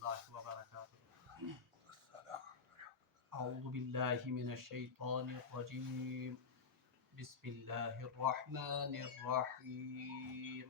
الله وبركاته. أعوذ بالله من الشيطان الرجيم. بسم الله الرحمن الرحيم.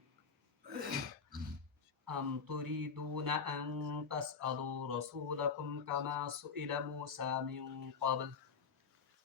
أم تريدون أن تسألوا رسولكم كما سئل موسى من قبل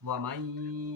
ومن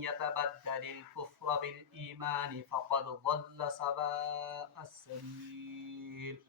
يتبدل الكفر بالإيمان فقد ضل سواء السبيل.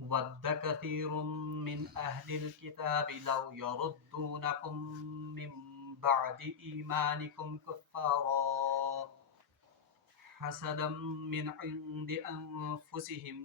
ود كثير من أهل الكتاب لو يردونكم من بعد إيمانكم كفارا حسدا من عند أنفسهم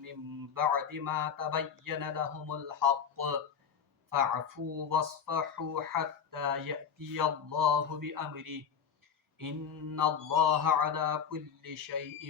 من بعد ما تبين لهم الحق فاعفوا واصفحوا حتى يأتي الله بأمره إن الله على كل شيء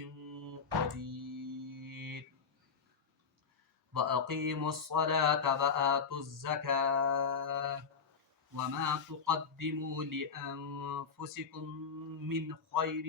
قدير. وأقيموا الصلاة وآتوا الزكاة وما تقدموا لأنفسكم من خير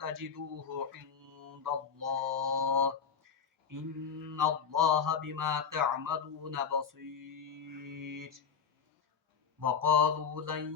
تجدوه عند الله إن الله بما تعملون بصير. وقالوا لن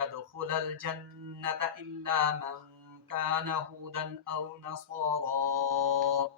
يدخل الجنة إلا من كان هودا أو نصارى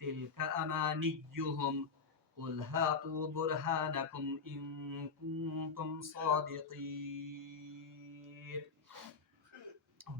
تلك أمانيهم قل هاتوا برهانكم إن كنتم صادقين.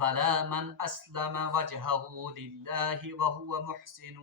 بلى من أسلم وجهه لله وهو محسن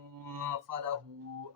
فله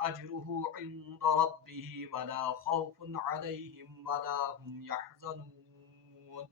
أجره عند ربه ولا خوف عليهم ولا هم يحزنون.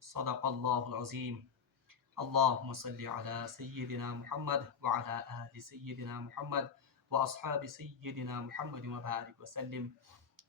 صدق الله العظيم. اللهم صل على سيدنا محمد وعلى آل سيدنا محمد وأصحاب سيدنا محمد وبارك وسلم.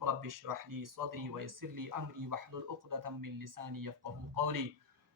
رب اشرح لي صدري ويسر لي أمري واحلل عقدة من لساني يفقهوا قولي.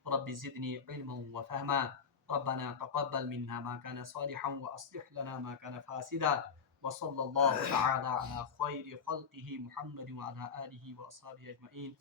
رب زدني علما وفهما. ربنا تقبل منا ما كان صالحا وأصلح لنا ما كان فاسدا. وصلى الله تعالى على خير خلقه محمد وعلى آله وأصحابه أجمعين.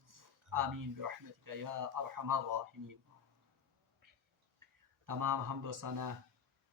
آمين برحمتك يا أرحم الراحمين. تمام حمد و ثنا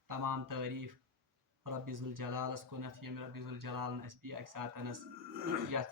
تمام تعریف رب ذوالجلالس کنت یم رب ذوالجلالن اس بی اکہ ساتنس یت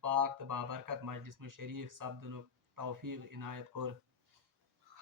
پاک تو بابرکت مجلس میں شریف سپدنک توفیق عنایت کور.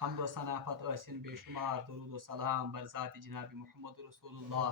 حمد و ثنا پتہ ٲسِن بے شمار درود و سلام بر ذات جناب محمد رسول اللہ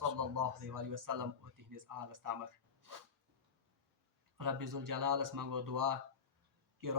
صلی اللہ علیہ وسلم اور تہندس آلس تامت. رب ذوالجلالس منگو دعا کہ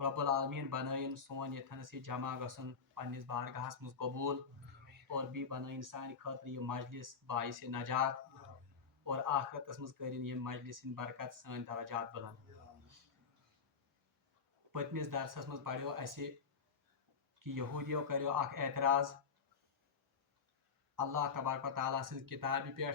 رب العالمین بنائن سون یتھنس یہ جمع گھن پنس بارگاہس مز قبول اور بی بنائن سان خاطر یہ مجلس باعث نجات اور آخرتس مز کرن یہ مجلس برکت سان درجات بلند. پتمس درسس مز پڑھو اسہ کہ یہودیو کریو اخ اعتراض اللہ تبارک و تعالیٰ سن کتاب پہ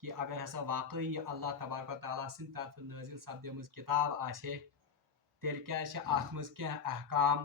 کہ اگر ہسا واقعی اللہ تبارک و تعالیٰ سن طرف نازل سپدمژ کتاب آسے تیل کیازِ اتھ مز کینٛہہ احکام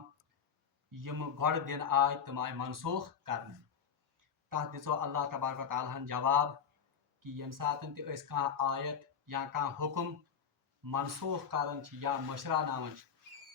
یم گۄڈٕ دن آے تم آے منسوخ کرنہٕ. تتھ دِژو اللہ تبارک و تعالیٰ ہن جواب کہ یم ساتن تہِ أسۍ کانٛہہ آیت یا کانٛہہ حکم منسوخ کران چھِ یا مشراوناوان چھِ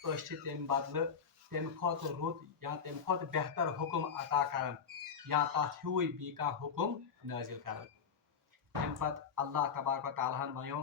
أسۍ چھِ تمہِ بدلہٕ تمہِ کھۄتہٕ رُت یا تمہِ کھۄتہٕ بہتر حکم عطا کران یا تتھ ہیوُے بیٚیہِ کانٛہہ حکم نٲزل کران. تمہِ پتہٕ اللہ تبارک و تعالیٰ ہن ونیو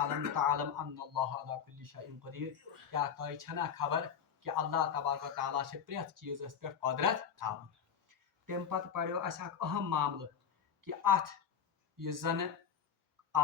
علم تعلم ان اللہ علی کل شیء قدیر. کیا تۄہہِ چھنا خبر کہ اللہ تبارک و تعالیٰ چھِ پرٛٮ۪تھ چیٖزس پٮ۪ٹھ قۄدرت تھاوان. تمہِ پتہٕ پڑیو اسہِ اکھ اہم معاملہٕ کہ اتھ یُس زن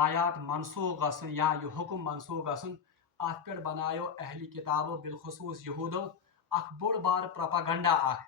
آیات منسوخ گژھن یا یہ حکم منسوخ گژھن اتھ پٮ۪ٹھ بنایو اہل کتابو بالخصوص یہودو اکھ بوٚڑ بار پروپاگنڈا اکھ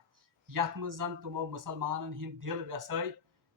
یتھ منٛز زن تمو مسلمانن ہٕنٛدۍ دل ویسٲے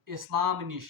اسلام نش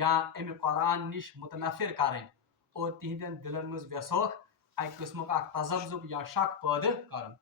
یا امہِ قرآن نش متنفر کرٕنۍ اور تہندین دلن منٛز ویسوکھ اکہِ قسمُک اکھ تذبذب یا شک پٲدٕ کرُن.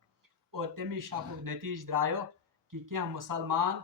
اور تمی شکُک نتیجہ درایو کہ کینٛہہ مسلمان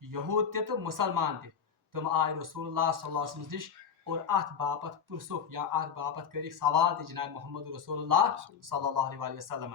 یہود تہِ تہٕ مسلمان تہِ تم آے رسول اللہ صلی اللہ علیہ وسلم نش اور اتھ باپت پرژھُکھ یا اتھ باپت کٔرِکھ سوال تہِ جناب محمد رسول اللہ صلی اللہ علیہ وسلم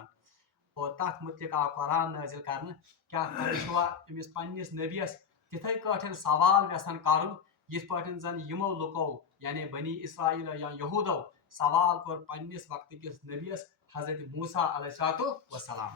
اور تتھ متعلق آو قرآن نازل کرنہٕ. کیا تۄہہِ چھُوا أمِس پننس نبیس تِتھے کٲٹھۍ سوال یژھان کرُن یِتھ پٲٹھۍ زن یِمو لُکو یعنی بنی اسرائیل یا یہودو سوال کوٚر پننس وقتہٕ کِس نبیس حضرت موسیٰ علیہ الصلوۃ والسلام.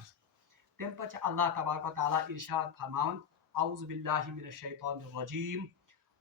تمہِ پتہٕ چھِ اللہ تبارک و تعالیٰ ارشاد فرماوان اعوذ باللہ من الشیطان الرجیم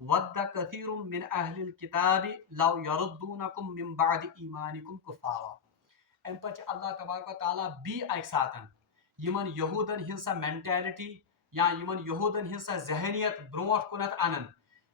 वद्द कसीरुम मिन अहलिल किताबि लव यरुद्दूनकुम मिन बाद ईमानिकुम कुफारा। अम पे अल्लाह तबारक व तआला बी अक सातन यमन यहूदन हिंद सा मेंटालिटी या यमन यहूदन हिंद सा जहनियत ब्रोट कुनत अनन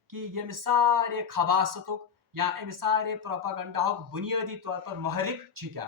कि यम सारे खबासतुक या अम सारे प्रोपागंडाहुक बुनियादी तौर पर महरिक क्या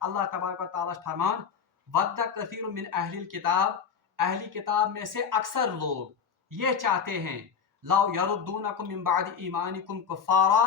अल्लाह तबारक व तआला फरमान वद्द कसीरुम मिन अहलिल किताब, अहली किताब में से अक्सर लोग ये चाहते हैं लव यरुद्दूनकुम मिन बाद ईमानिकुम कुफारा,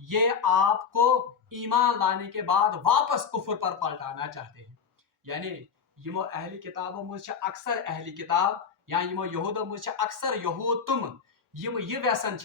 ये आपको ईमान लाने के बाद वापस कुफर पर पलटाना चाहते हैं। यानी यमो अहली किताबों मुझ अक्सर अहली किताब या यमो यहूदों मुझ अक्सर यहूद तुम यम ये व्यसन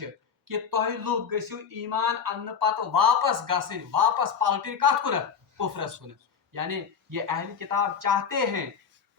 कि तुह लूक गसियो ईमान अन्न पत वापस गसिन वापस पलटिन कत कुन कुफरस कुन। यानी ये अहली किताब चाहते हैं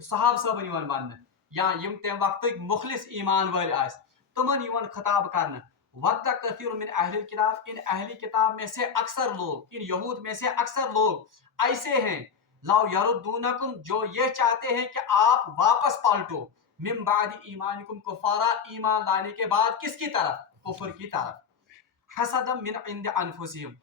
सहाब सबन यवन वन या यम तम वक्त मुखलिस ईमान वाल आस तुमन यवन खिताब करन वद्द कसीर मिन अहलिल किताब, इन अहली किताब में से अक्सर लोग, इन यहूद में से अक्सर लोग ऐसे हैं लव यरुद्दूनकुम, जो ये चाहते हैं कि आप वापस पलटो मिन बाद ईमानिकुम कुफारा, ईमान लाने के बाद किसकी तरफ कुफर की तरफ। हसदम मिन इंद अनफुसिहिम,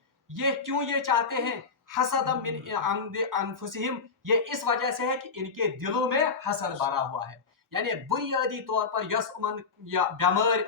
ये क्यों ये चाहते हैं हसदम मिन इंद अनफुसिहिम, ये इस वजह से है कि इनके दिलों में हसद भरा हुआ है। यानी बुनियादी तौर पर यस उमन या बेमार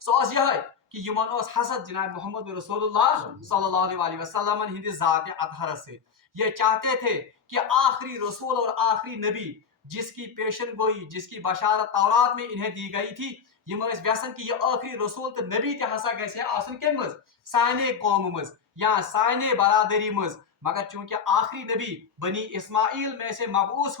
सो यह कि यमन हसद जनाब मोहम्मद रसूलुल्लाह सल्लल्लाहु अलैहि वसल्लम हिंद ज़ात अतहर से। ये चाहते थे कि आखिरी रसूल और आखिरी नबी जिसकी पेशन गोई, जिसकी बशारत तौरात में इन्हें दी गई थी, यम व्यसन कि यह आखिरी रसूल तो नबी तसा गम साने कौम मज या साने बरादरी मज, मगर चूंकि आखिरी नबी बनी इस्माइल में से मबूस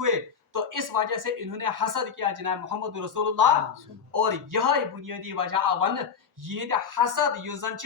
हुए तो इस वजह से इन्होंने हसद किया जनाब मोहम्मद रसूलुल्लाह। और यह बुनियादी वजह वन ये हसद युजन,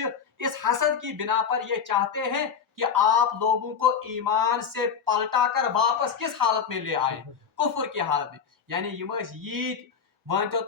इस हसद की बिना पर ये चाहते हैं कि आप लोगों को ईमान से पलटा कर वापस किस हालत में ले आए, कुफर की हालत में। यानी ये वन तो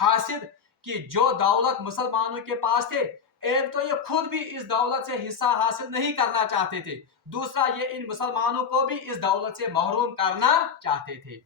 हासिद कि जो दौलत मुसलमानों के पास थे, एक तो ये खुद भी इस दौलत से हिस्सा हासिल नहीं करना चाहते थे, दूसरा ये इन मुसलमानों को भी इस दौलत से महरूम करना चाहते थे।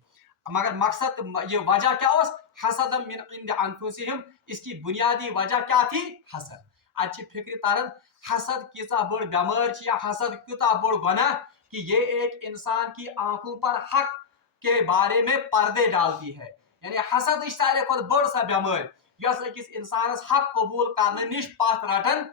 मगर मकसद ये वजह क्या उस हसदम मिन इंद अनफुसिहिम, इसकी बुनियादी वजह क्या थी हसद। अच्छी फिक्र तारन हसद किसा बड़ बेमार या हसद क्यूता बड़ गुनाह कि ये एक इंसान की आंखों पर हक के बारे में पर्दे डालती है। यानी हसद इस सारे खुद बड़ सा बेमार यस अकिस इंसानस हक कबूल करने निश पथ रटन।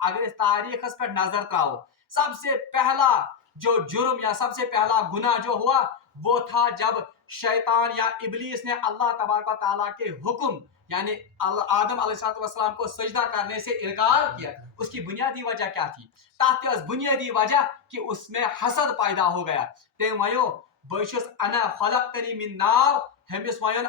अगर इस तारीखस पर नजर त्राओ, सबसे पहला जो जुर्म या सबसे पहला गुनाह जो हुआ वो था जब शैतान या इबलीस ने अल्लाह तबारक व तआला के हुक्म यानी आदम अलैहिस्सलाम को सजदा करने से इनकार किया। उसकी बुनियादी वजह क्या थी? ताकि बुनियादी वजह कि उसमें हसद पैदा हो गया। ते वयो बशस अना खलक़तनी मिन नार, हमिस वयन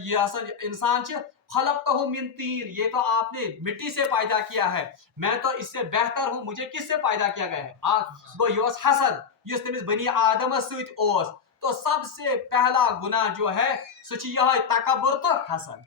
ये असल इंसान खलक़तहु मिन तीन, ये तो आपने मिट्टी से पैदा किया है, मैं तो इससे बेहतर हूं, मुझे किससे पैदा किया गया है? वो योस हसद युस तमिस बनी आदम सहित ओस। तो सबसे पहला गुनाह जो है सह यह तकब्बुर तो हसद।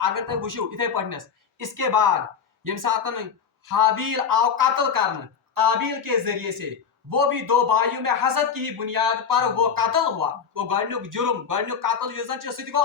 अगर तुम वुचो इथे पढ़नस इसके बाद यम सातन हाबील आओ कत्ल करने काबिल के जरिए से, वो भी दो भाइयों में हसद की ही बुनियाद पर वो कत्ल हुआ। वो गणुक जुर्म गणुक कत्ल युजन गो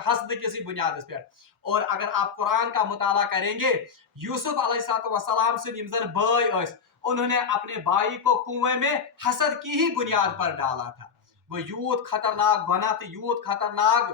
हसद किसी बुनियाद पे। और अगर आप कुरान का मुताला करेंगे, यूसुफ अलैहिस्सलाम से निमजन भाई उन्होंने अपने भाई को कुएं में हसद की ही बुनियाद पर डाला था। वो यूत खतरनाक गुनाह तो यूत खतरनाक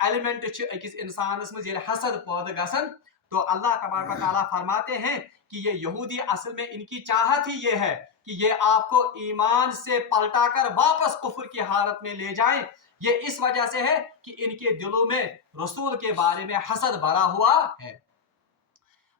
एलिमेंट अकिस इंसानस में हसद पैदा गसन। तो अल्लाह तबारक व तआला फरमाते हैं कि ये यहूदी असल में इनकी चाहत ही ये है कि ये आपको ईमान से पलटाकर वापस कुफर की हालत में ले जाएं। ये इस वजह से है कि इनके दिलों में रसूल के बारे में हसद भरा हुआ है।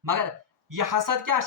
मगर ये हसद क्या,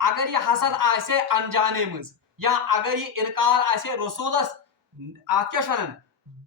अगर ये हसद आसे अनजाने मुझ या अगर ये इनकार आसे रसूलस क्या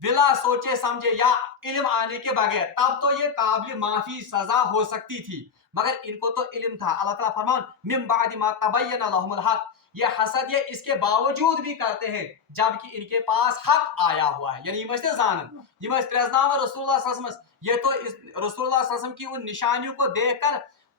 बिला सोचे समझे या इल्म आने के बगैर, तब तो ये काबिल माफी सजा हो सकती थी। मगर इनको तो इल्म था। अल्लाह ताला फरमान मिन बादि मा तबय्यना लहुमुल हक, ये हसद ये इसके बावजूद भी करते हैं जबकि इनके पास हक आया हुआ है। यानी ये जान ये प्रेजनाम रसूलुल्लाह सल्लल्लाहु अलैहि वसल्लम, ये तो रसूलुल्लाह सल्लल्लाहु अलैहि वसल्लम की उन निशानियों को देखकर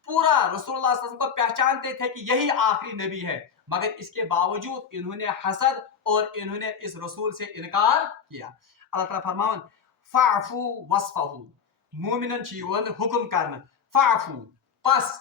पूरा रसूलुल्लाह सल्लल्लाहु अलैहि वसल्लम को पहचानते थे कि यही आखिरी नबी है। मगर इसके बावजूद इन्होंने हसद और इन्होंने इस रसूल से इनकार किया। अल्लाह ताला फरमान फ़अफ़ू वस्फ़हू, मोमिनन चीवन हुक्म करना फ़अफ़ू बस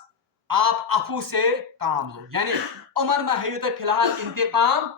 आप अफू से काम लो, यानी उमर में है तो फिलहाल इंतकाम,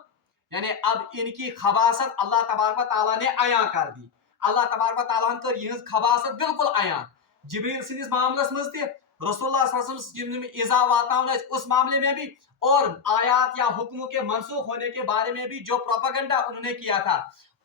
यानी अब इनकी खबासत अल्लाह तबारक व तआला ने अया कर दी। अल्लाह तबारक व तआला कर यह खबासत बिल्कुल अया। जिब्रील सिंदिस मामलस मज ते रसूलुल्लाह सल्लल्लाहु अलैहि वसल्लम में इज़ा वातावन उस मामले में भी, और आयात या हुक्म के मनसूख होने के बारे में भी जो प्रोपेगेंडा उन्होंने किया था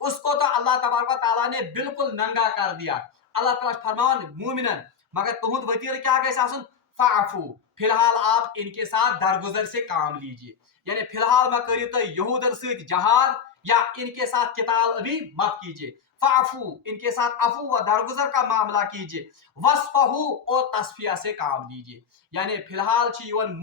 उसको तो अल्लाह तबारक व तआला ने बिल्कुल नंगा कर दिया। अल्लाह ताला फरमान मोमिनन मगर तुहुद वतीर क्या गैस आसन फाफू, फिलहाल आप इनके साथ दरगुजर से काम लीजिए, यानी फिलहाल मत करिए तो यहूदन सहित जहाद या इनके साथ किताल अभी मत कीजिए। फाफू, इनके साथ अफू व दरगुजर का मामला कीजिए। वस्फहू, और तस्फिया से काम लीजिए, यानी फिलहाल चीवन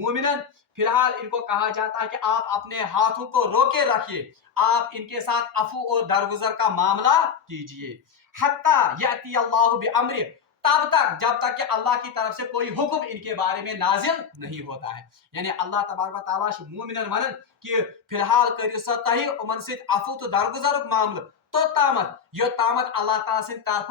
मोमिनन, फिलहाल इनको कहा जाता है कि आप अपने हाथों को रोके रखिए, आप इनके साथ अफू और दरगुजर का मामला कीजिए। हत्ता याती अल्लाह बिअम्रि, तब तक जब तक कि अल्लाह की तरफ से कोई हुक्म इनके बारे में नाजिल नहीं होता है, यानी अल्लाह तबारक व तआला छ मोमिनन वनन कि फिलहाल करियो सा तहि उमन से अफू तो दरगुजर मामला तो तामत यो तामत अल्लाह ताला से तरफ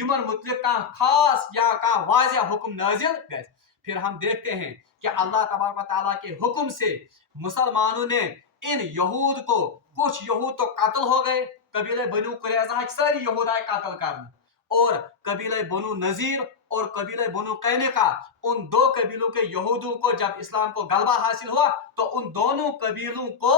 यमन मुतलिक का खास या का वाज़िह हुक्म नाजिल गए। फिर हम देखते हैं कि अल्लाह तबारक व तआला के हुक्म से मुसलमानों ने इन यहूद को, कुछ यहूद तो कत्ल हो गए, कबीले बनु कुरैज़ा सारी यहूद आए कत्ल करने, और कबीले बनु नजीर और कबीले बनु कैनुका, उन दो कबीलों के यहूदियों को जब इस्लाम को गलबा हासिल हुआ तो उन दोनों कबीलों को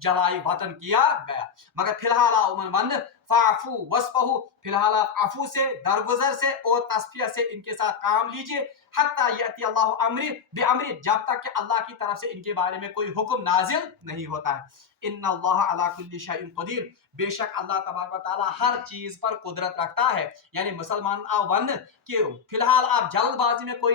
जलाई वतन किया गया। मगर फिलहाल उमन फाफू वस्फहू, फिलहाल आप अफू से, दरगुजर से और तस्फिया से इनके साथ काम लीजिए। हत्ता यअती अल्लाहु अम्री बिअम्री, जब तक कि अल्लाह की तरफ से इनके बारे में कोई हुक्म नाजिल नहीं होता है। इन्नल्लाह अला कुल्ली शैइन कदीर, बेशक अल्लाह तबारक व तआला हर चीज पर कुदरत रखता है। यानी मुसलमान वन कि फिलहाल आप जल्दबाजी में कोई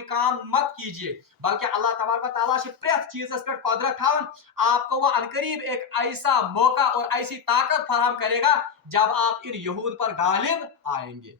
काम मत कीजिए, बल्कि अल्लाह तबारक व तआला से प्रत्येक चीज पर कुदरत थावन, आपको वो अनकरीब एक ऐसा मौका और ऐसी ताकत फराहम करेगा जब आप इन यहूद पर गालिब आएंगे।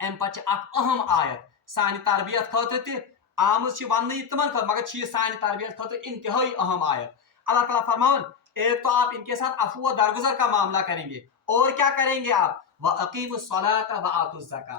अम पच अहम आयत सानि तरबियत खतर आमज वन तमन मगर सानि तरबियत खतर इंतहाई अहम आयत। अल्लाह ताला फरमान, एक तो आप इनके साथ अफू व दरगुजर का मामला करेंगे, और क्या करेंगे आप, व अकीमुस सलात व आतुज ज़का,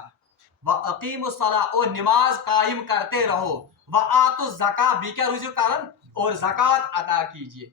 व अकीमुस सला, और नमाज कायम करते रहो, व आतुज ज़का, बीके रुजु करन और ज़कात अदा कीजिए।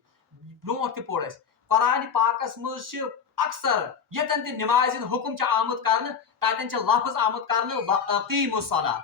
ब्रोट पोड़ कुरान पाकस मज अक्सर यतन ते नमाज हुक्म आमुत कर तन लफ्ज आमुत कर व अकीमुस सला,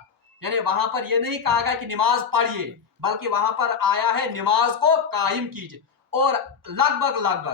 यानी वहां पर यह नहीं कहा गया कि नमाज पढ़िए, बल्कि वहां पर आया है नमाज को कायम कीजिए। और लगभग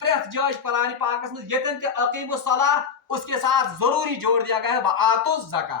प्रथ जज कुरान पाकस में यतन ते अकीमुस सला उसके साथ जरूरी जोड़ दिया गया है व आतुज ज़का।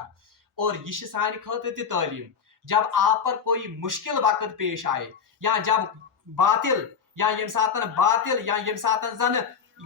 और ये सानि खतर ते तालीम, जब आप पर कोई मुश्किल वक्त पेश आए, या जब बातिल या यम सातन बातिल या यम सातन जन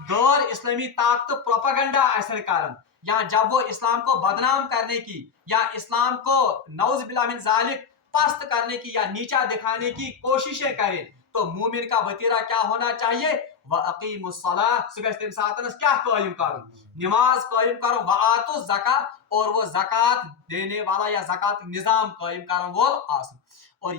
गैर इस्लामी ताकत प्रोपेगेंडा आसन करन, या जब वो इस्लाम को बदनाम करने की या इस्लाम को नौज बिल्लाह मिन ज़ालिक पस्त करने की या नीचा दिखाने की कोशिशें करें, तो मोमिन का वतीरा क्या होना चाहिए, व अकीमुस सलाह, क्या कायम करो, नमाज कायम करो, व आतुज ज़का, और वो ज़कात देने वाला या ज़कात निज़ाम कायम करन वोल आसन। और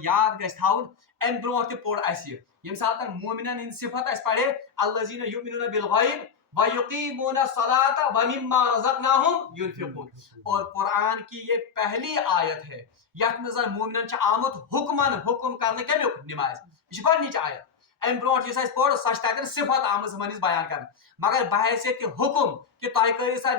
याद गछ थाउन अम ब्रोट ते पोड़ अस यम सातन मोमिनन हिंद सिफत अस पढ़े अल्लज़ीना युमिनूना बिल गैब व युकीमूना सलाता व मिम्मा रज़क़नाहुम युनफिकून। और कुरान की ये पहली आयत है यत में जन मोमिनन छ आमुत हुक्मन हुक्म करने कमियुक नमाज, ये गडनिच आयत। अम ब्रोट यस पोड़ सच ततन सिफत आमज हमन बयान कर, मगर बहैसियत हुक्म कि तय करियो सा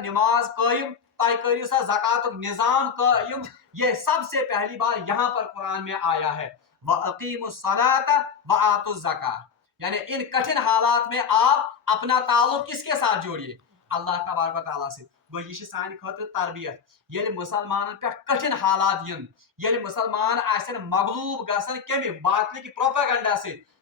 नमाज कायम, तय करियो सा ज़कात निज़ाम कायम, ये सबसे पहली बार यहाँ पर कुरान में आया है व अकीमुस सलाता व आतुज ज़का, यानी इन कठिन हालात में आप अपना ताल्लुक किसके साथ जोड़िए, अल्लाह तबारक व तआला से। गो ये सानि खतर तरबियत, ये मुसलमान पे कठिन हालात इन, ये मुसलमान आसन मगलूब गसन कमि बातिल की प्रोपेगेंडा से,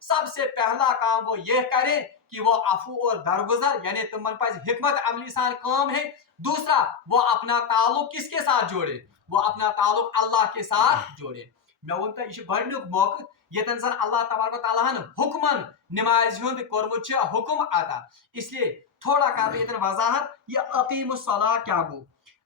सबसे पहला काम वो ये करे कि वो अफू और दरगुजर, यानी तुमन पास हिकमत अमली सान काम है। दूसरा, वो अपना ताल्लुक किसके साथ जोड़े, वो अपना ताल्लुक अल्लाह के साथ जोड़े। मैं वन तो यह गडनुक मौका यतन जन अल्लाह तबारक व तआला हुक्मन नमाज हुंद कोरमुत हुक्म अता, इसलिए थोड़ा कर यतन वजाहत ये अकीमुस सलाह क्या गो।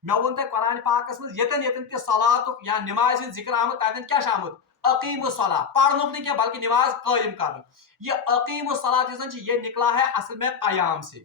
मैं वन तो कुरान पाकस में यतन यतन ते सलातुक या नमाज हुंद जिक्र आमुत ततन क्या आमुत अकीमुस सलाह, पढ़नुक नहीं क्या बल्कि नमाज कायम करना। ये अकीमुस सलाह ये निकला है असल में कयाम से।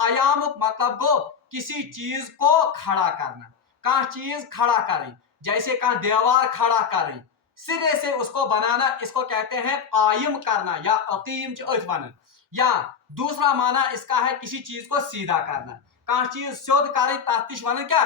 कयाम मतलब गो किसी चीज को खड़ा करना, कहाँ चीज खड़ा करें, जैसे कहाँ दीवार खड़ा करें, सिरे से उसको बनाना, इसको कहते हैं कायम करना या अकीम वन। या दूसरा माना इसका है किसी चीज को सीधा करना, कह चीज सिद्ध कर तथ वन क्या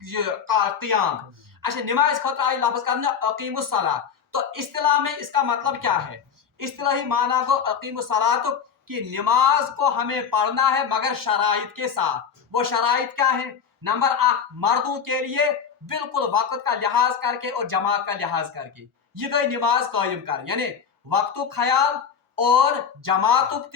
क़ियाम। अच्छा, नमाज खतर आई लफ्ज करना अकीम सला, तो इस्तिलाह में इसका मतलब क्या है? इस्तिलाही माना को अकीम सलात कि नमाज को हमें पढ़ना है मगर शराइत के साथ। वो शराइत क्या है? नंबर 1, मर्दों के लिए बिल्कुल वक्त का लिहाज करके और जमात का लिहाज करके, ये गई नमाज कायम कर, यानी वक्त ख्याल और जमात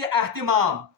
एहतमाम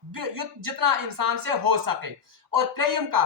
जितना इंसान से हो सके। और त्रेयम का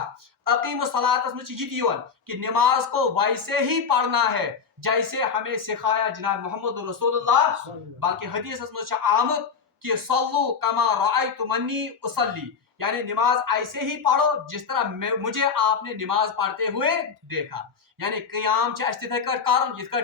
अकीम सलात कि नमाज को वैसे ही पढ़ना है जैसे हमें सिखाया जनाब मोहम्मद रसूलुल्लाह। बल्कि हदीस में आमद कि सल्लू कमा रअयतुमनी उसल्ली, यानी नमाज ऐसे ही पढ़ो जिस तरह मुझे आपने नमाज पढ़ते हुए देखा। यानी क़ियाम तिथै कर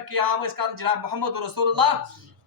क़ियाम जनाब मोहम्मद रसूलुल्लाह,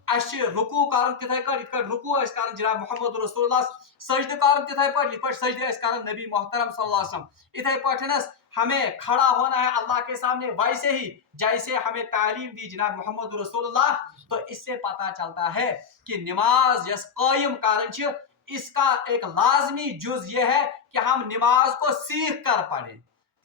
रुकू कर तिथै रुकू कर जनाब मोहम्मद रसूलुल्लाह, सजद कर तिथै सजद कर नबी मोहतरम सल्लल्लाहु अलैहि वसल्लम। इथै पठनस हमें खड़ा होना है अल्लाह के सामने वैसे ही जैसे हमें तालीम दी जनाब मोहम्मद रसूलुल्लाह। तो इससे पता चलता है कि नमाज यस कायम कारण इसका एक लाजमी जुज ये है कि हम नमाज को सीख कर पढ़े।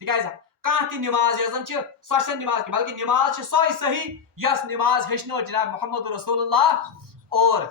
ठीक है, कह नमाज सो नमाज की, बल्कि नमाज सो सही यस नमाज हेचनो जनाब मोहम्मद रसूलुल्लाह। और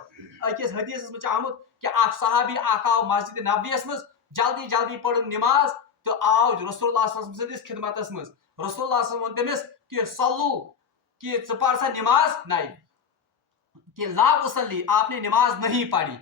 अकिस हदीस में आमुत कि अख सहाबी आव मस्जिद नबवियस मज जल्दी जल्दी पढ़ नमाज, तो आव रसूलुल्लाह सल्लल्लाहु खिदमत मज। रसूलुल्लाह वोन तमिस कि सल्लू कि पढ़ सा नमाज नहीं, कि ला उसल्ली आपने नमाज नहीं पढ़ी।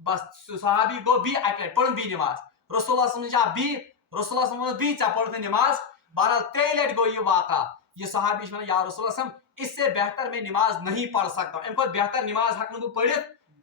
बस सहाबी गो भी पढ़ भी नमाज, रसूलुल्लाह भी रसूलुल्लाह भी पढ़ नमाज। बहरहाल 3 लट गो ये वाक़ा, ये सहाबी या रसूलुल्लाह इससे बेहतर मैं नमाज नहीं पढ़ सकता, अम बेहतर नमाज हक पढ़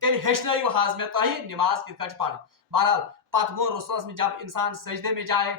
तेल हेचनो हाज में तो नमाज कित पढ़। बहरहाल पत वो रसूलुल्लाह जब इंसान सजदे में जाए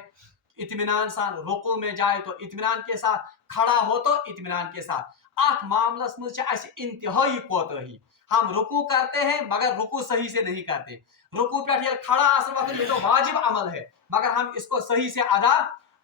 इत्मीनान सान, रुकू में जाए तो इत्मीनान के साथ, खड़ा हो तो इत्मीनान के साथ। अत मामलस में इंतहाई कोताही, हम रुकू करते हैं मगर रुकू सही से नहीं करते। रुकू पे खड़ा असल वक्त ये तो वाजिब अमल है मगर हम इसको सही से अदा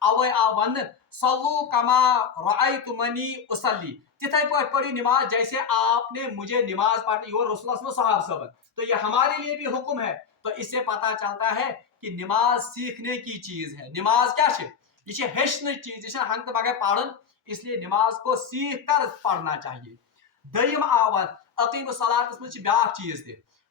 अवे आवन सल्लू कमा रअयतुमनी उसल्ली, तिथै पढ़ी नमाज जैसे आपने मुझे नमाज पढ़ी। और रसूलुल्लाह सहाब सब, तो ये हमारे लिए भी हुक्म है। तो इससे पता चलता है कि नमाज सीखने की चीज है। नमाज क्या है? ये हेचन चीज, ये हंग बगैर पढ़न, इसलिए नमाज को सीख कर पढ़ना चाहिए। दयम आवाज अकीम सलात में ब्या चीज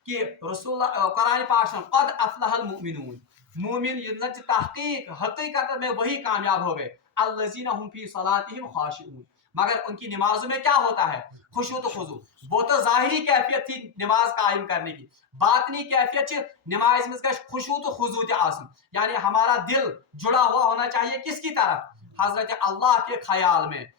कि रसूलुल्लाह कुरान पाक कद अफलहल मुमिनून, मोमिन तहकीक हकीकत में वही कामयाब हो गए अल्लज़ीना हुम फी सलातिहिम खाशिऊन, मगर उनकी नमाजों में क्या होता है? खुशू तो खुजू। वो तो जाहिरी कैफियत थी नमाज कायम करने की, बातनी कैफियत नमाज में खुशू तो खुजू आसन, यानी हमारा दिल जुड़ा हुआ होना चाहिए किसकी तरफ? हजरत अल्लाह के ख्याल में।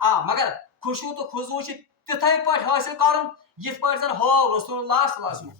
मगर खुशू तो खुजू तिथै पे हासिल कर यिथ पे जन हो रसूलुल्लाह सल्लल्लाहु अलैहि वसल्लम।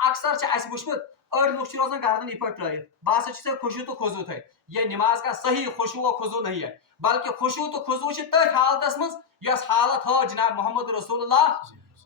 अक्सर वुचमुत अड़ लुक रोजान गर्दन इत ट्रैत, बस खुशू तो खुजू थे। ये नमाज का सही खुशू व खुजू नहीं है, बल्कि खुशू तो खुजू तथ हालत मज यस हालत हो जनाब मोहम्मद रसूलुल्लाह।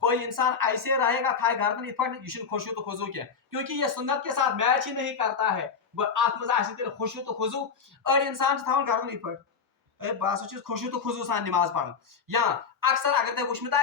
कोई इंसान ऐसे रहेगा थाए गर्दन इत ये खुशू तो खुजू क्या, क्योंकि ये सुन्नत के साथ मैच ही नहीं करता है। अत खुशू तो खुजू, अड़ इंसान थवन गर्दन इत बस खुशू तो खुजू सान नमाज पढ़। या अक्सर अगर तुम वुचमुत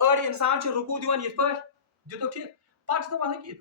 अड़ इंसान रुकू दिवान इत दितुक ठीक पे वन कि इत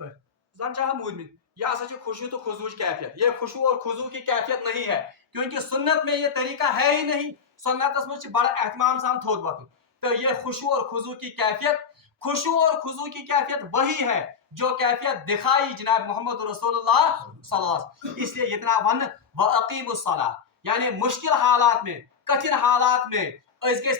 जन मूदमित, यह हसा खुशू तो खुजू कैफियत। ये खुशू और खुजू की कैफियत नहीं है, क्योंकि सुन्नत में ये तरीका है ही नहीं। सुन्नत में बड़ा एहतमाम सान थोद वत, तो ये खुशू और खुजू की कैफियत, खुशू और खुजू की कैफियत वही है जो कैफियत दिखाई जनाब मोहम्मद रसूलुल्लाह सल्लल्लाहु अलैहि वसल्लम। इसलिए इतना वन व अकीमुस सला, यानी मुश्किल हालात में, कठिन हालात में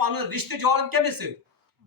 पन रिश्ते जोड़न कमिस,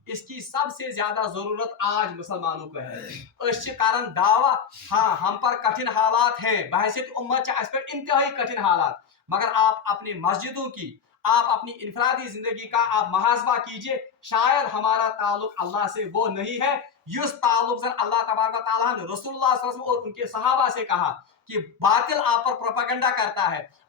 इसकी सबसे ज्यादा जरूरत आज मुसलमानों को है। कारण दावा हाँ हम पर कठिन हालात हैं, बहैसियत उम्मत पर इंतहाई कठिन हालात, मगर आप अपनी मस्जिदों की, आप अपनी इनफरादी जिंदगी का आप मुहासबा कीजिए। शायद हमारा ताल्लुक अल्लाह से वो नहीं है युस ताल्लुक अल्लाह तबारक व तआला ने रसूलुल्लाह सल्लल्लाहु अलैहि वसल्लम और उनके सहाबा से कहा कि बातिल आप पर प्रोपेगेंडा करता है,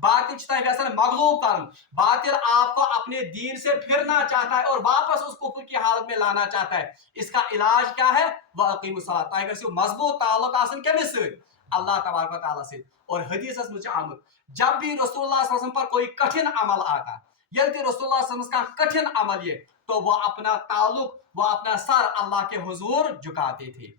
बातिल मगलूब कर, बातिल आपको अपने दीन से फिरना चाहता है और वापस उस कुफ्र की हालत में लाना चाहता है। इसका इलाज क्या है? वह अकीमुस सलात, मजबूत ताल्लुक आसन केमिस अल्लाह तबारक व तआला से। और हदीस में आमद जब भी रसूलुल्लाह सल्लल्लाहु अलैहि वसल्लम पर कोई कठिन अमल आता, यदि रसूलुल्लाह सल्लल्लाहु अलैहि वसल्लम का कठिन अमल ये, तो वह अपना ताल्लुक वो अपना सर अल्लाह के हुजूर झुकाते थे।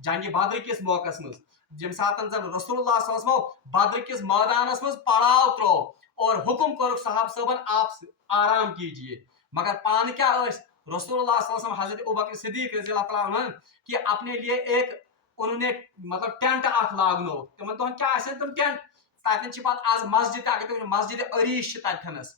जंग बद्र किस मौकस मज जम सातन जन रसूलुल्लाह सल्लल्लाहु अलैहि वसल्लम बद्र किस मैदानस मज पड़ाव त्रो और हुक्म कर साहब सबन आप आराम कीजिए, मगर पान क्या रसूलुल्लाह सल्लल्लाहु अलैहि वसल्लम हजरत अबू बकर सिद्दीक रज़ियल्लाहु तआला अन्हु कि अपने लिए एक उन्होंने मतलब टेंट अख लागनो तिमन दोहन क्या तुम टेंट तन पत आज मस्जिद अगर तुम मस्जिद अरीश तथनस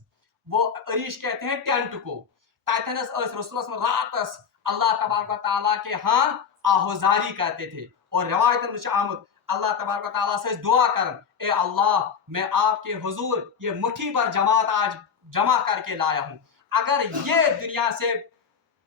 वो अरीश कहते हैं टेंट को तथनस रसूल रातस अल्लाह तबारक व तआला के हाँ आहुजारी करते थे और रवायत में आमद अल्लाह तबारक व तआला से दुआ करन ए अल्लाह मैं आपके हुजूर ये मुट्ठी भर जमात आज जमा करके लाया हूँ, अगर ये दुनिया से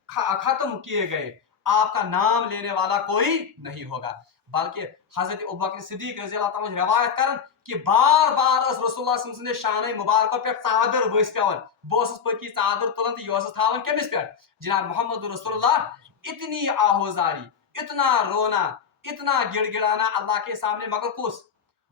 खत्म किए गए आपका नाम लेने वाला कोई नहीं होगा। बल्कि हजरत अबू बकर सिद्दीक रज़ियल्लाहु तआला रिवायत करन कि बार बार रसूलुल्लाह सल्लल्लाहु अलैहि वसल्लम शान मुबारक पे चादर वस पेवन बस पकी चादर तुलन तो यह थावन कमिस पे जनाब मोहम्मद रसूलुल्लाह, इतनी आहोजारी इतना रोना इतना गिड़गिड़ाना अल्लाह के सामने, मगर कुछ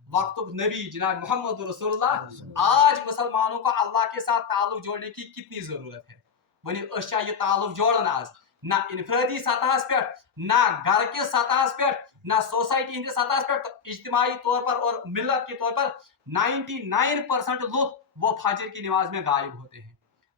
वक्त नबी जनाब मोहम्मद रसूलुल्लाह आज मुसलमानों को अल्लाह के साथ ताल्लुक जोड़ने की कितनी जरूरत है। वही ये ताल्लुक जोड़न आज ना इनफरादी सतह पे ना घर के सतह पे ना सोसाइटी हिंद सतह पे, तो इज्तिमाई तौर पर और मिल्लत के तौर पर 99% लोग वो फजर की नमाज में गायब होते हैं।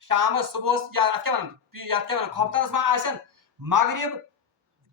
शाम सुबह या खफ्तारस में आसन मगरिब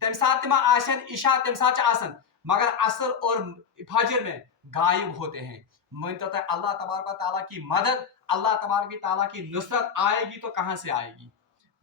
तम सात आसन इशा तम सात आसन, मगर असर और फजर में गायब होते हैं। मानते तो अल्लाह तबारक व तआला की मदद अल्लाह तबारक व तआला की नुसरत आएगी तो कहाँ से आएगी,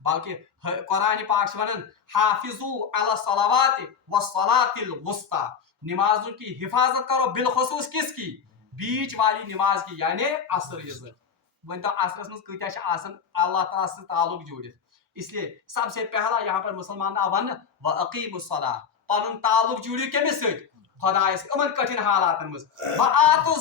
बल्कि कुरान पाक से वनन हाफिजू अला सलावात व सलातिल वुस्ता, नमाजों की हिफाजत करो बिलखुसूस किसकी, बीच वाली नमाज की यानी असर यजर। वन तो असरस में कत्या आसन अल्लाह ताला से ताल्लुक जोड़ित, इसलिए सबसे पहला यहाँ पर मुसलमान वन व अकीमुस सलाह पनुन ताल्लुक जोड़ियो कमिस सत खुदायस इमन कठिन हालातन मज व आतु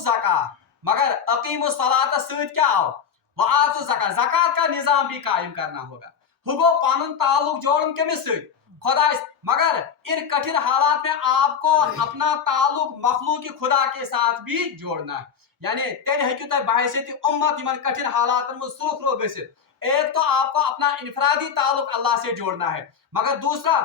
ज़कात, मगर अकीमुस सलात सत क्या आओ व आतु ज़कात, ज़कात का निजाम भी कायम करना होगा। हुगो पनुन ताल्लुक जोड़न कमिस सत खुदायस, मगर इन कठिन हालात में आपको अपना ताल्लुक मखलूक खुदा के साथ भी जोड़ना है, यानी तेरे है कि बाहसियत उम्मत इन कठिन हालात में सुरुख रो गसित। एक तो आपको अपना इनफरादी ताल्लुक अल्लाह से जोड़ना है, मगर दूसरा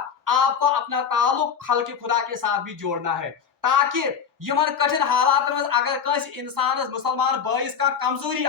आपको अपना ताल्लुक खल्क़ खुदा के साथ भी जोड़ना है, ताकि यमन कठिन हालात में अगर कस इंसान मुसलमान भाईस का कमजोरी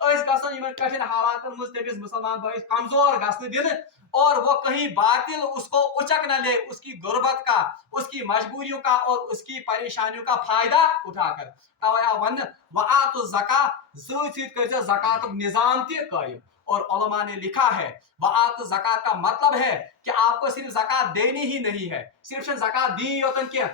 कठिन हालात में तमिस मुसलमान भाईस कमजोर गसन दिन और वो कहीं बातिल उसको उचक न ले, उसकी गुर्बत का उसकी मजबूरियों का और उसकी परेशानियों का फायदा उठाकर तवया वन वआतु ज़कात ज़कात निजाम ते कायम। और उलमा ने लिखा है वआतु ज़कात का मतलब है कि आपको सिर्फ ज़कात देनी ही नहीं है, सिर्फ ज़कात दी योतन के,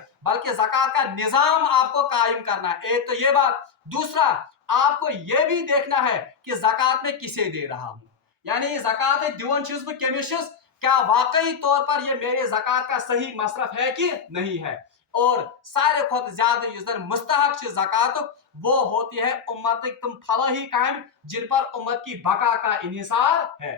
बल्कि ज़कात का निजाम आपको कायम करना है। एक तो ये बात, दूसरा आपको ये भी देखना है कि ज़कात में किसे दे रहा हूँ, यानी ज़कात दिवन चीज को केमिशस क्या वाकई तौर पर ये मेरे ज़कात का सही मसरफ है कि नहीं है। और सारे खुद ज्यादा इधर मुस्तहक ज़कात वो होती है उम्मत तुम फलाही कायम जिन पर उम्मत की बका का इन्हिसार है।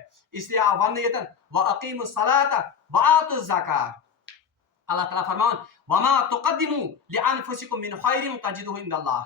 इसलिए आप वन्यतन व अकीमुस सलात व आतु ज़कात, अल्लाह ताला फरमान वमा तुक़द्दिमू लिअनफुसिकुम मिन खैरिन तजिदुहु इंदल्लाह,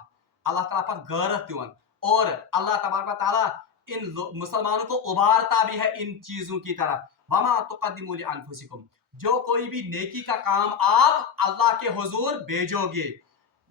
अल्लाह ताला पर गैरत दिवन और अल्लाह तबारक व तआला इन मुसलमानों को उबारता भी है इन चीजों की तरफ। वमा तुक़द्दिमू लिअनफुसिकुम, जो कोई भी नेकी का काम आप अल्लाह के हुजूर भेजोगे,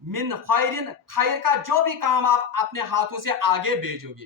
मिन खैरिन खैर का जो भी काम आप अपने हाथों से आगे भेजोगे।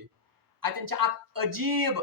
अतन अजीब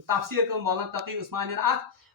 तफसीर कम बोलन तकी उस्मानी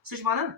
सच वनन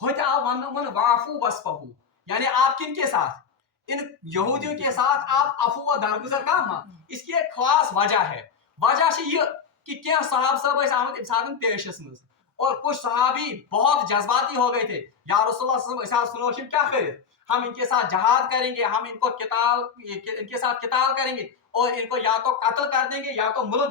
होते आप वन वाफू वस्फहू, यानी आप किन के साथ, इन यहूदियों के साथ आप अफू व दरगुजर का, इसकी एक खास वजह है। वजह से ये कि क्या साहब सब आमद साधन पेशस में और कुछ सहाबी बहुत जज्बाती हो गए थे, या रसूलुल्लाह सुनोशिन क्या करे, हम इनके साथ जहाद करेंगे, हम इनके साथ किताल करेंगे और इनको या तो कत्ल कर देंगे या तो मुल्क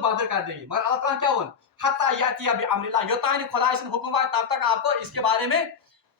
बदर कर देंगे। मगर अल्लाह ताला क्या हुआ हत्ता याती अबि अम्रिल्लाह, योतानी खुदा से हुक्म है तब तक आपको इसके बारे में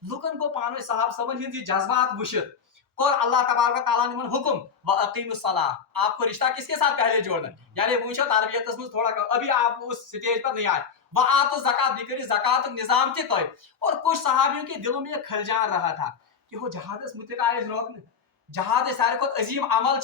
लुकन को पानो साहब सबन हिंदी जज्बात वुशित और अल्लाह तबारक तआला ने हुक्म व अकीमुस सलाह, आपको रिश्ता किसके साथ पहले जोड़ना, यानी वुशो तरबियत में थोड़ा अभी आप उस स्टेज पर नहीं आए। व आतु ज़कात भी करी ज़कात निजाम के तय, और कुछ सहाबियों के दिलों में खलजान रहा था कि वो जहादस मुतक आए रोकने, जहाद सारे को अजीम अमल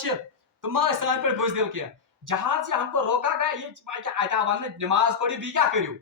तुम सान पे बुजदिल के जहाद से हमको रोका गया, ये नमाज पढ़ी भी क्या करियो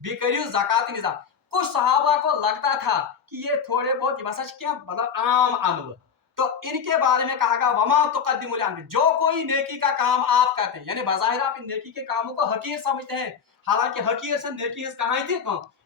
भी करियो ज़कात निजाम। कुछ सहाबा को लगता था कि ये थोड़े बहुत क्या मतलब आम अमल, तो इनके बारे में कहा गया वमा तुक़द्दिमू लिअन्फुसिकुम, जो कोई नेकी का काम आप करते हैं, यानी बज़ाहिर आप इन नेकी के कामों को हकीर समझते हैं, हालांकि हकीर से नेकी कहाँ थी,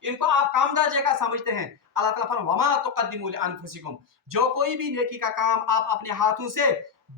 इनको आप कम दर्जे का समझते हैं। अल्लाह ताला फरमाता वमा तुक़द्दिमू लिअन्फुसिकुम, जो कोई भी नेकी का काम आप अपने हाथों से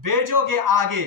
भेजोगे आगे,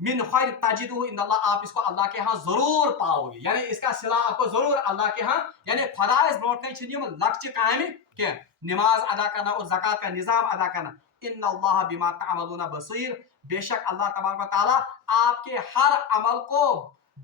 मिन खैर तजिदुहु इंदल्लाह, आप इसको अल्लाह के यहाँ जरूर पाओगे, यानी इसका सिला आपको जरूर अल्लाह के यहाँ, यानी फराइज ब्रोड लक्ष्य कायम के नमाज अदा करना और ज़कात का निज़ाम अदा करना। इन्नल्लाह बिमा तअमलूना बसीर, बेशक अल्लाह तबारक व तआला आपके हर अमल को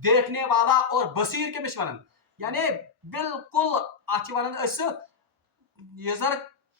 देखने वाला और बसीर के मिशवरन, यानी बिल्कुल अच्छी वनन ये जर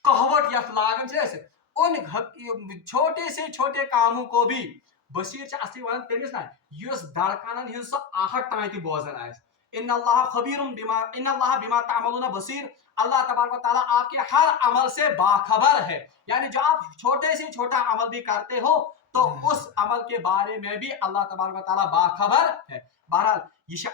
कहवट यथ लागन से उन छोटे से छोटे कामों को भी बसीर से असली वन तमिस ना युस धड़कनन हिंस सो आहट तान ति बोजन आस। इन्नल्लाह बिमा तअमलूना बसीर, अल्लाह तबारक व तआला आपके हर अमल से बाखबर है, यानी जो आप छोटे से छोटा अमल भी करते हो तो उस अमल के बारे में भी अल्लाह तबारक व तआला बाखबर है। बहरहाल ये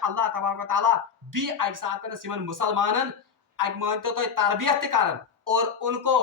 अल्लाह तबारक व तआला भी एक साथ मुसलमानन एक मानते तो तरबियत करन और उनको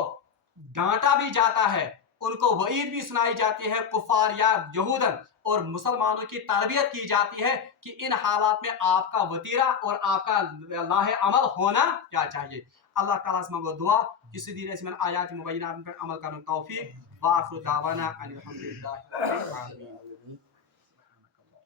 डांटा भी जाता है, उनको वईद भी सुनाई जाती है कुफार या यहूदन, और मुसलमानों की तरबियत की जाती है कि इन हालात में आपका वतीरा और आपका लाहे अमल होना क्या चाहिए। अल्लाह ताला से मांगो दुआ इसी दीन से आयात मुबैनात पर अमल करने की तौफीक। व आखिर दावाना अनिल हम्दुलिल्लाहि रब्बिल आलमीन।